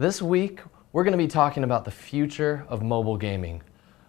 This week, we're going to be talking about the future of mobile gaming.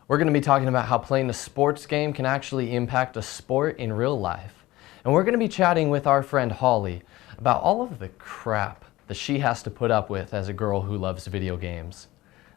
We're going to be talking about how playing a sports game can actually impact a sport in real life. And we're going to be chatting with our friend Holly about all of the crap that she has to put up with as a girl who loves video games.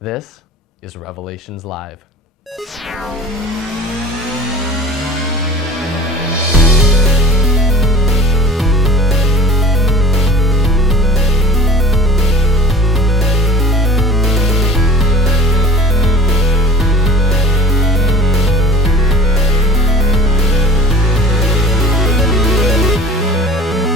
This is Revelations Live.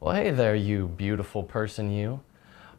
Well, hey there, you beautiful person, you.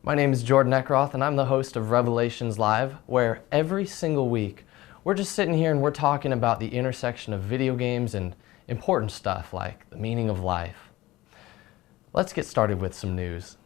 My name is Jordan Eckroth, and I'm the host of Revelations Live, where every single week we're just sitting here and we're talking about the intersection of video games and important stuff like the meaning of life. Let's get started with some news.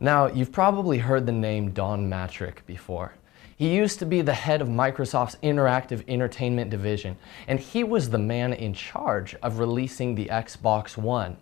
Now, you've probably heard the name Don Mattrick before. He used to be the head of Microsoft's interactive entertainment division, and he was the man in charge of releasing the Xbox One.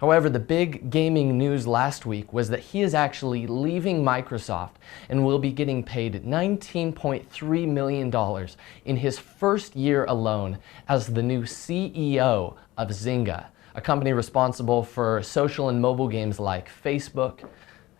However, the big gaming news last week was that he is actually leaving Microsoft and will be getting paid $19.3 million in his first year alone as the new CEO of Zynga, a company responsible for social and mobile games like Facebook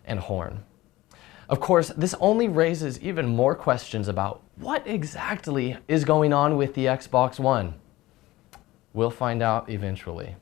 and Horn. Of course, this only raises even more questions about what exactly is going on with the Xbox One. We'll find out eventually.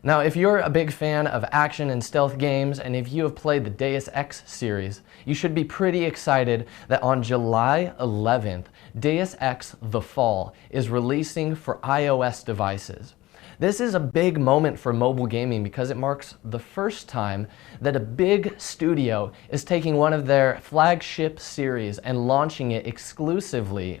Now, if you're a big fan of action and stealth games, and if you have played the Deus Ex series, you should be pretty excited that on July 11th, Deus Ex: The Fall is releasing for iOS devices. This is a big moment for mobile gaming because it marks the first time that a big studio is taking one of their flagship series and launching it exclusively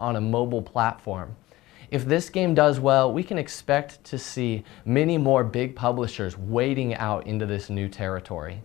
on a mobile platform. If this game does well, we can expect to see many more big publishers wading out into this new territory.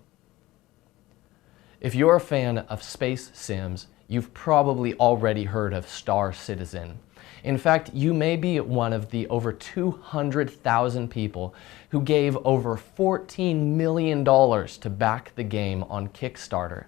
If you're a fan of space sims, you've probably already heard of Star Citizen. In fact, you may be one of the over 200,000 people who gave over $14 million to back the game on Kickstarter.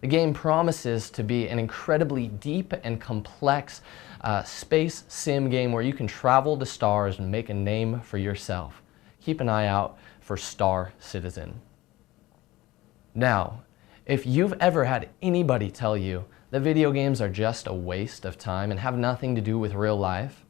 The game promises to be an incredibly deep and complex space sim game where you can travel to stars and make a name for yourself. Keep an eye out for Star Citizen. Now, if you've ever had anybody tell you that video games are just a waste of time and have nothing to do with real life,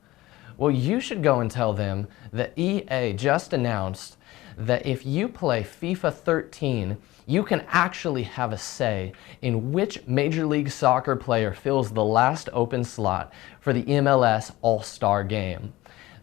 well, you should go and tell them that EA just announced that if you play FIFA 13, you can actually have a say in which Major League Soccer player fills the last open slot for the MLS All-Star game.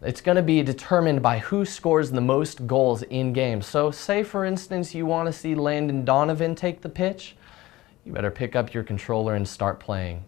It's going to be determined by who scores the most goals in game. So say, for instance, you want to see Landon Donovan take the pitch, you better pick up your controller and start playing.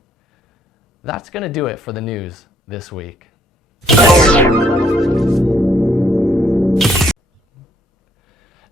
That's going to do it for the news this week.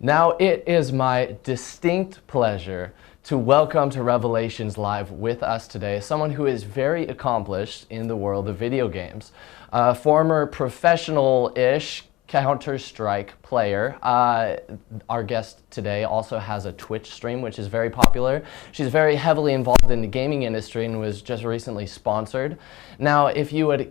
Now, it is my distinct pleasure to welcome to Revelations Live with us today someone who is very accomplished in the world of video games. A former professional-ish Counter-Strike player. Our guest today also has a Twitch stream, which is very popular. She's very heavily involved in the gaming industry and was just recently sponsored. Now, if you would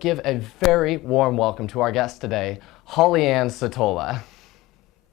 give a very warm welcome to our guest today, Hollyanne Setola.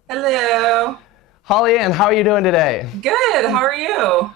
Hello. Hollyanne, how are you doing today? Good. How are you?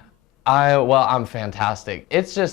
I'm fantastic.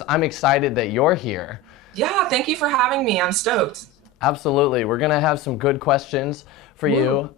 I'm excited that you're here. Yeah, thank you for having me. I'm stoked. Absolutely. We're going to have some good questions for you.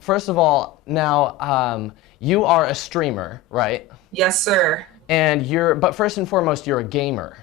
First of all, now, you are a streamer, right? Yes, sir. But first and foremost, you're a gamer.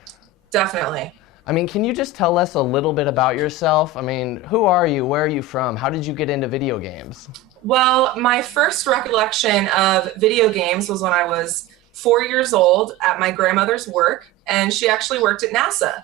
Definitely. I mean, can you just tell us a little bit about yourself? I mean, who are you? Where are you from? How did you get into video games? Well, my first recollection of video games was when I was 4 years old at my grandmother's work, and she actually worked at NASA.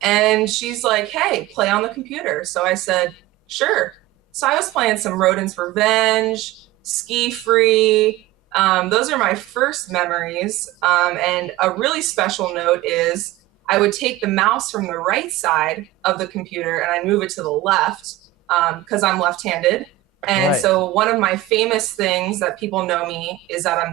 And she's like, hey, play on the computer. So I said, sure. So I was playing some Rodent's Revenge, Ski Free. Those are my first memories. And a really special note is I would take the mouse from the right side of the computer and I'd move it to the left because I'm left-handed. And Right. so one of my famous things that people know me is that I'm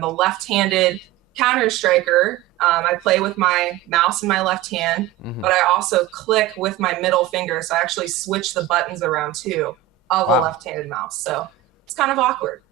the left-handed counter striker. I play with my mouse in my left hand, but I also click with my middle finger. So I actually switch the buttons around too of a left-handed mouse. So it's kind of awkward.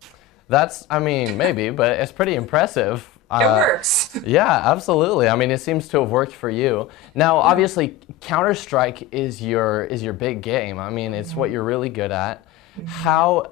That's, I mean, maybe, but it's pretty impressive. It works. Yeah, absolutely. I mean, it seems to have worked for you. Now, obviously, Counter-Strike is your big game. I mean, it's what you're really good at. How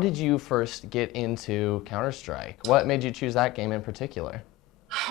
did you first get into Counter-Strike? What made you choose that game in particular?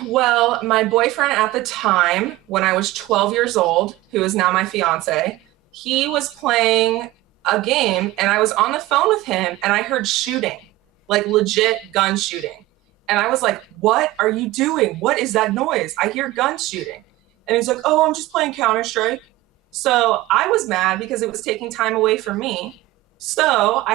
Well, my boyfriend at the time, when I was 12 years old, who is now my fiance, he was playing a game and I was on the phone with him and I heard shooting, like legit gun shooting. And I was like, what are you doing? What is that noise? I hear guns shooting. And he's like, oh, I'm just playing Counter-Strike. So I was mad because it was taking time away from me. So I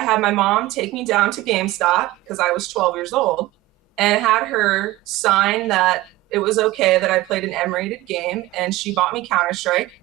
had my mom take me down to GameStop because I was 12 years old and had her sign that it was okay that I played an M-rated game, and she bought me Counter-Strike.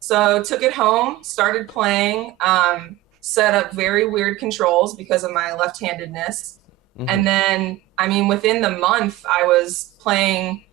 So took it home, started playing, set up very weird controls because of my left-handedness. And then, I mean, within the month, I was playing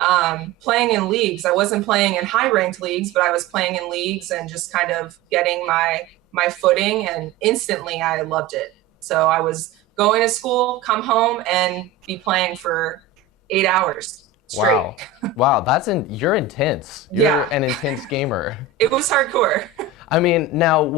in leagues. I wasn't playing in high-ranked leagues, but I was playing in leagues and just kind of getting my footing, and instantly I loved it. So I was going to school, come home, and be playing for 8 hours straight. Wow. Wow, you're intense. You're an intense gamer. It was hardcore. I mean, now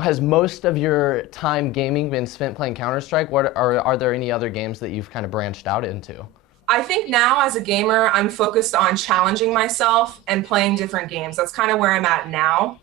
has most of your time gaming been spent playing Counter-Strike? Are there any other games that you've kind of branched out into? I think now as a gamer, I'm focused on challenging myself and playing different games. That's kind of where I'm at now,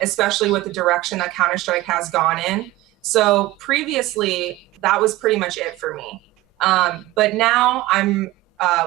especially with the direction that Counter-Strike has gone in. So previously, that was pretty much it for me. But now I'm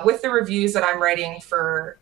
with the reviews that I'm writing for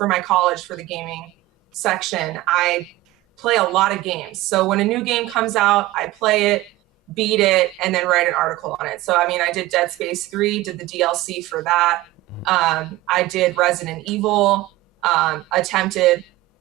my college for the gaming section. I play a lot of games. So when a new game comes out, I play it, beat it, and then write an article on it. So I mean, I did Dead Space 3, did the DLC for that. I did Resident Evil,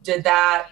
did that.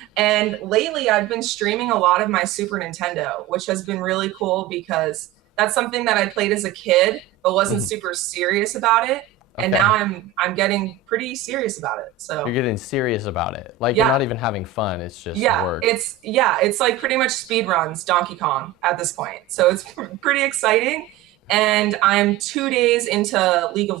And lately I've been streaming a lot of my Super Nintendo, which has been really cool because that's something that I played as a kid, but wasn't super serious about it. And now I'm getting pretty serious about it. So you're getting serious about it. Like you're not even having fun. It's just work. It's like pretty much speed runs Donkey Kong at this point. So it's pretty exciting. And I'm 2 days into League of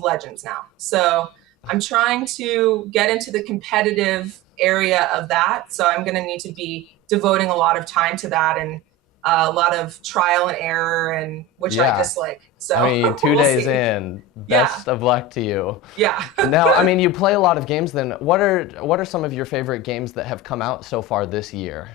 Legends now. So I'm trying to get into the competitive area of that. So I'm going to need to be devoting a lot of time to that and a lot of trial and error, and which I dislike. So I mean, 2 days in, best of luck to you. Yeah. Now, I mean, you play a lot of games then. What are some of your favorite games that have come out so far this year?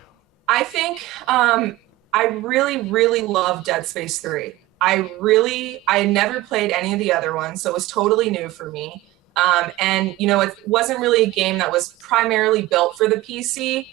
I think I really, really love Dead Space 3. I never played any of the other ones, so it was totally new for me. And, you know, it wasn't really a game that was primarily built for the PC,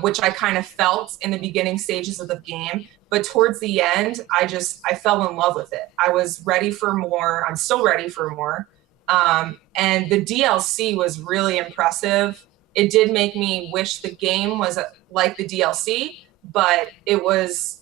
which I kind of felt in the beginning stages of the game. But towards the end, I fell in love with it. I was ready for more. I'm still ready for more. And the DLC was really impressive. It did make me wish the game was like the DLC, but it was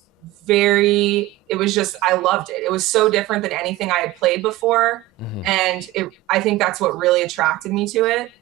I loved it. It was so different than anything I had played before. And I think that's what really attracted me to it.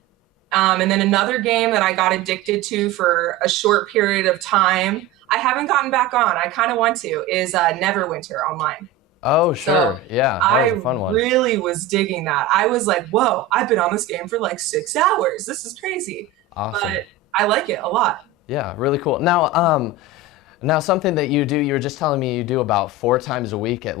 And then another game that I got addicted to for a short period of time, I haven't gotten back on, I kind of want to, is Neverwinter Online. Oh, sure. So yeah, that was a fun one. I really was digging that. I was like, whoa, I've been on this game for like 6 hours. This is crazy. Awesome. But I like it a lot. Yeah, really cool. Now something that you were just telling me you do about 4 times a week at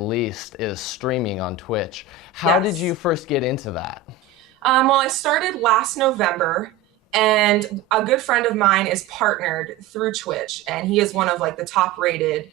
least is streaming on Twitch. How did you first get into that? Well, I started last November, and a good friend of mine is partnered through Twitch, and he is one of like the top rated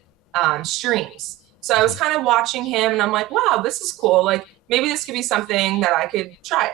streams. So I was kind of watching him and I'm like, wow, this is cool. Like maybe this could be something that I could try.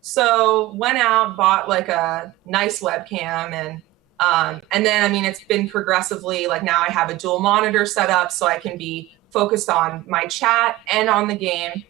So went out, bought like a nice webcam, and then, I mean, it's been progressively, like now I have a dual monitor set up so I can be focused on my chat and on the game.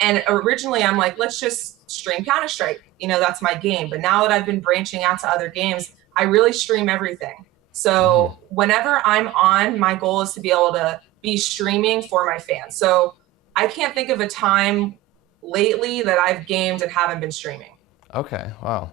And originally I'm like, let's just stream Counter-Strike. You know, that's my game. But now that I've been branching out to other games, I really stream everything. So whenever I'm on, my goal is to be able to be streaming for my fans. So I can't think of a time lately that I've gamed and haven't been streaming. Okay, wow.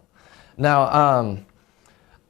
Now,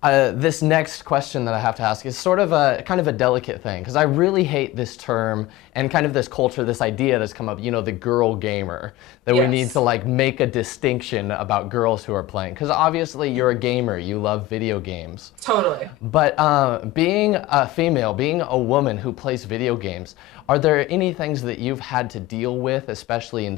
this next question that I have to ask is sort of a kind of a delicate thing, because I really hate this term and kind of this culture, this idea that's come up, you know, the girl gamer, that we need to like make a distinction about girls who are playing, because obviously you're a gamer, you love video games. Totally. But being a female, being a woman who plays video games, are there any things that you've had to deal with, especially in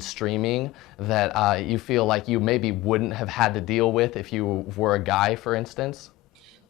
streaming, that you feel like you maybe wouldn't have had to deal with if you were a guy, for instance?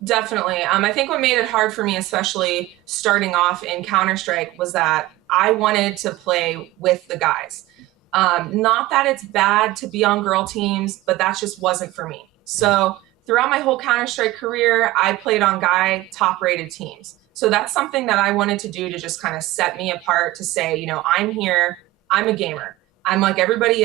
Definitely. I think what made it hard for me, especially starting off in Counter-Strike, was that I wanted to play with the guys. Not that it's bad to be on girl teams, but that just wasn't for me. So throughout my whole Counter-Strike career, I played on guy top-rated teams. So that's something that I wanted to do to just kind of set me apart, to say, you know, I'm here, I'm a gamer. I'm like everybody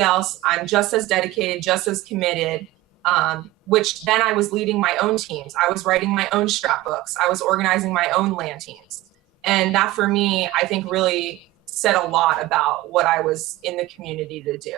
else. I'm just as dedicated, just as committed. Which then I was leading my own teams. I was writing my own scrapbooks. I was organizing my own LAN teams. And that for me, I think really said a lot about what I was in the community to do.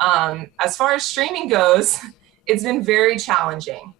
As far as streaming goes, it's been very challenging.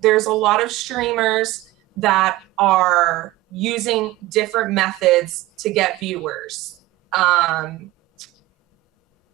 There's a lot of streamers that are using different methods to get viewers.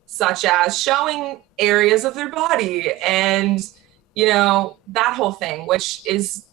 Such as showing areas of their body and, you know, that whole thing, which is,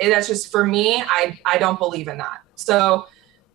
that's just, for me, I don't believe in that. So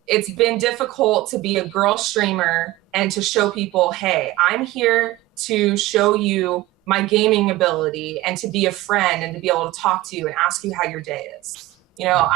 it's been difficult to be a girl streamer and to show people, hey, I'm here to show you my gaming ability and to be a friend and to be able to talk to you and ask you how your day is. You know,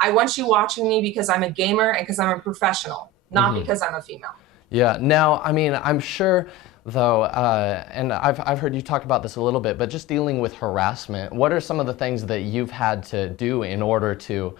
I want you watching me because I'm a gamer and because I'm a professional, not because I'm a female. Yeah. Now, I mean, I'm sure, though, and I've heard you talk about this a little bit, but just dealing with harassment, what are some of the things that you've had to do in order to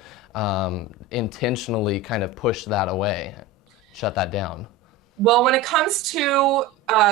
intentionally kind of push that away, shut that down? Well, when it comes to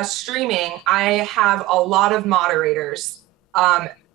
streaming, I have a lot of moderators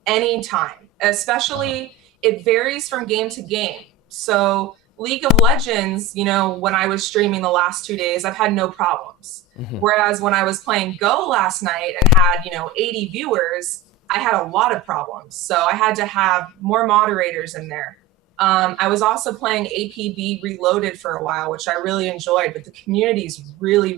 anytime, especially it varies from game to game. So League of Legends, you know, when I was streaming the last 2 days, I've had no problems. Whereas when I was playing Go last night and had, you know, 80 viewers, I had a lot of problems. So I had to have more moderators in there. I was also playing APB Reloaded for a while, which I really enjoyed, but the community is really,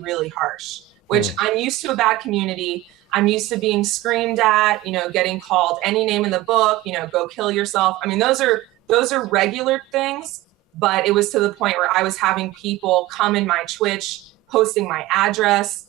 really harsh, which I'm used to a bad community. I'm used to being screamed at, you know, getting called any name in the book, you know, go kill yourself. I mean, those are regular things, but it was to the point where I was having people come in my Twitch, posting my address,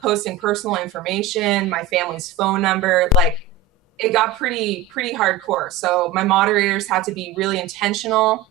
posting personal information, my family's phone number. Like, it got pretty hardcore. So my moderators had to be really intentional,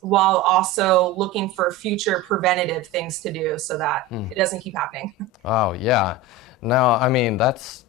while also looking for future preventative things to do so that it doesn't keep happening. Oh, yeah. No, I mean, that's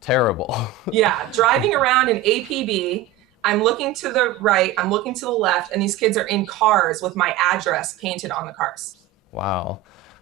terrible. Yeah, driving around in APB, I'm looking to the right, I'm looking to the left, and these kids are in cars with my address painted on the cars. Wow.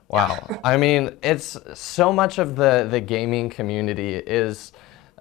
Wow. Yeah. I mean, it's so much of the gaming community is,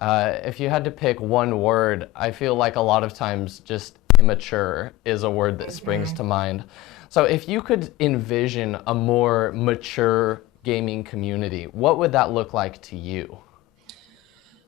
if you had to pick one word, I feel like a lot of times just immature is a word that springs to mind. So if you could envision a more mature gaming community, what would that look like to you?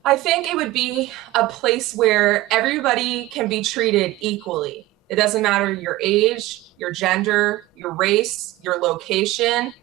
I think it would be a place where everybody can be treated equally. It doesn't matter your age, your gender, your race, your location.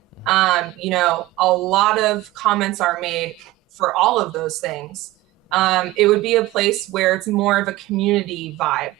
You know, a lot of comments are made for all of those things. It would be a place where it's more of a community vibe.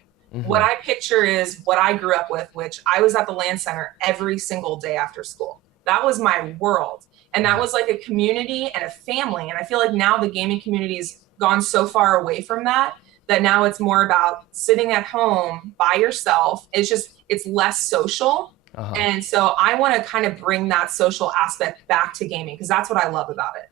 What I picture is what I grew up with, which I was at the LAN center every single day after school. That was my world. And that was like a community and a family. And I feel like now the gaming community has gone so far away from that, that now it's more about sitting at home by yourself. It's less social. And so I want to kind of bring that social aspect back to gaming, because that's what I love about it.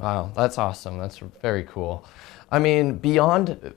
Wow, that's awesome. That's very cool. I mean, beyond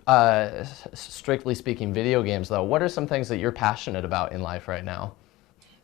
strictly speaking video games, though, what are some things that you're passionate about in life right now?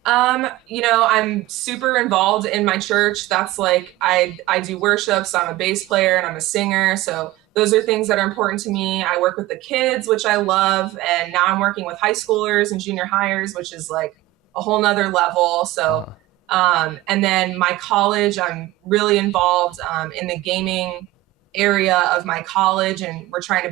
You know, I'm super involved in my church. That's like I do worship, so I'm a bass player and I'm a singer. So those are things that are important to me. I work with the kids, which I love, and now I'm working with high schoolers and junior hires, which is like a whole nother level. So Uh, and then my college, I'm really involved in the gaming area of my college, and we're trying to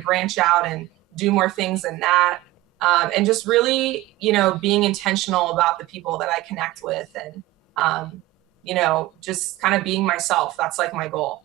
branch out and do more things in that. And just really, you know, being intentional about the people that I connect with and, you know, just kind of being myself. That's like my goal.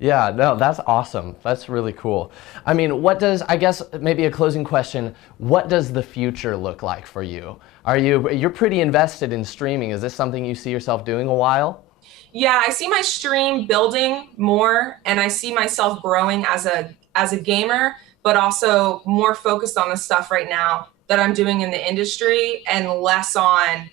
yeah, no, that's awesome. That's really cool. I mean, what does, I guess maybe a closing question, what does the future look like for you? You're pretty invested in streaming. Is this something you see yourself doing a while? Yeah, I see my stream building more and I see myself growing as a gamer, but also more focused on the stuff right now that I'm doing in the industry and less on,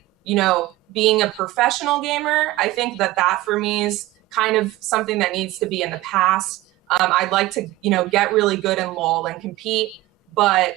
you know, being a professional gamer. I think that that for me is kind of something that needs to be in the past. I'd like to, you know, get really good in LoL and compete, but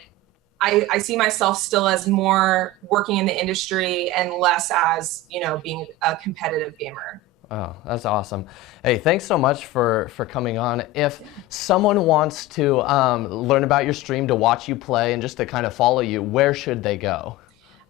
I see myself still as more working in the industry and less as, you know, being a competitive gamer. Oh, that's awesome. Hey, thanks so much for coming on. If someone wants to learn about your stream, to watch you play, and just to kind of follow you, where should they go?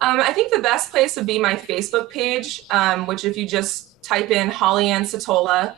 I think the best place would be my Facebook page, which if you just type in Hollyanne Setola,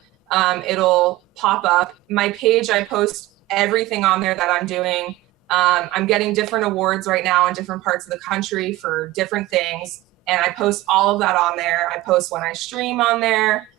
it'll pop up. My page, I post everything on there that I'm doing. I'm getting different awards right now in different parts of the country for different things, and I post all of that on there. I post when I stream on there,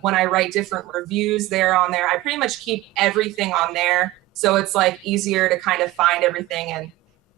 when I write different reviews there on there. I pretty much keep everything on there, so it's like easier to kind of find everything and,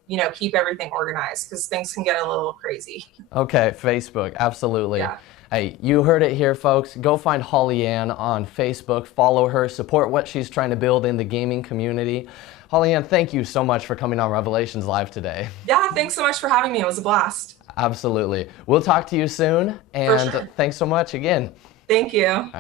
you know, keep everything organized because things can get a little crazy. Okay, Facebook, absolutely. Yeah. Hey, you heard it here, folks. Go find Hollyanne on Facebook, follow her, support what she's trying to build in the gaming community. Hollyanne, thank you so much for coming on Revelations Live today. Yeah, thanks so much for having me. It was a blast. Absolutely. We'll talk to you soon, and Sure. thanks so much again. Thank you.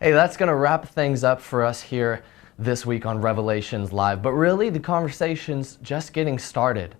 Hey, that's going to wrap things up for us here this week on Revelations Live. But really, the conversation's just getting started.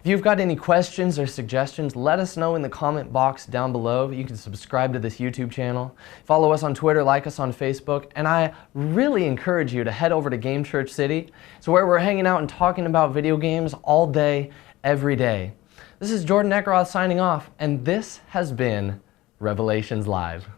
If you've got any questions or suggestions, let us know in the comment box down below. You can subscribe to this YouTube channel, follow us on Twitter, like us on Facebook, and I really encourage you to head over to Gamechurch City. It's where we're hanging out and talking about video games all day, every day. This is Jordan Eckeroth signing off, and this has been Revelations Live.